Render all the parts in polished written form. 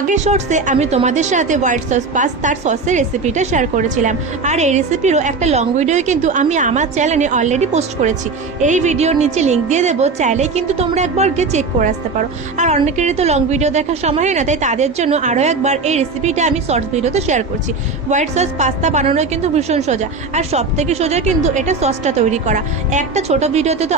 আগের শর্টসে আমি তোমাদের সাথে হোয়াইট সস পাস্তার সসের রেসিপিটা শেয়ার করেছিলাম, আর এই রেসিপিরও একটা লং ভিডিও কিন্তু আমি আমার চ্যানেলে অলরেডি পোস্ট করেছি। এই ভিডিওর নিচে লিঙ্ক দিয়ে দেবো, চাইলে কিন্তু তোমরা একবার গিয়ে চেক করে আসতে পারো। আর অনেকেরই তো লং ভিডিও দেখার সময় হয় না, তাই তাদের জন্য আরও একবার এই রেসিপিটা আমি শর্টস ভিডিওতে শেয়ার করছি। হোয়াইট সস পাস্তা বানানো কিন্তু ভীষণ সোজা, আর সব থেকে সোজা কিন্তু এটা সসটা তৈরি করা। একটা ছোট ভিডিওতে তো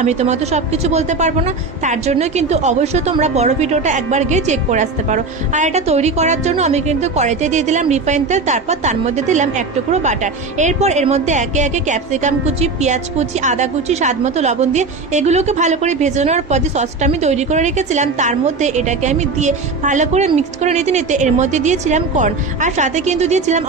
আমি তোমাকে সব কিছু বলতে পারবো না, তার জন্য কিন্তু অবশ্যই তোমরা বড় ভিডিওটা একবার গিয়ে চেক করে আসতে পারো। আর এটা তৈরি করার জন্য আমি কিন্তু কড়াইতে দিয়ে দিলাম রিফাইন তেল, তারপর তার মধ্যে দিলাম এক টুকরো বাটার। এরপর এর মধ্যে একে একে ক্যাপসিকাম কুচি, পেঁয়াজ কুচি, আদা কুচি, স্বাদ মতো লবণ দিয়ে এগুলোকে ভালো করে ভেজে নেওয়ার পর যে সসটা আমি তৈরি করে রেখেছিলাম তার মধ্যে এটাকে আমি দিয়ে ভালো করে মিক্স করে নিতে নিতে এর মধ্যে দিয়েছিলাম কর্ন, আর সাথে কিন্তু দিয়েছিলাম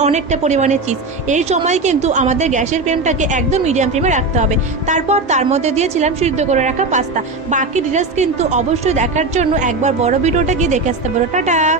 অনেকটা পরিমাণে চিজ। এই সময় কিন্তু আমাদের গ্যাসের ফ্লেমটাকে একদম মিডিয়াম ফ্লেমে রাখতে হবে। তারপর তার মধ্যে দিয়েছিলাম সিদ্ধ করে রাখা পাস্তা। বাকি ডিটেলস কিন্তু অবশ্যই দেখার জন্য একবার বড় ভিডিওটা গিয়ে দেখে আসতে পারো। টাটা।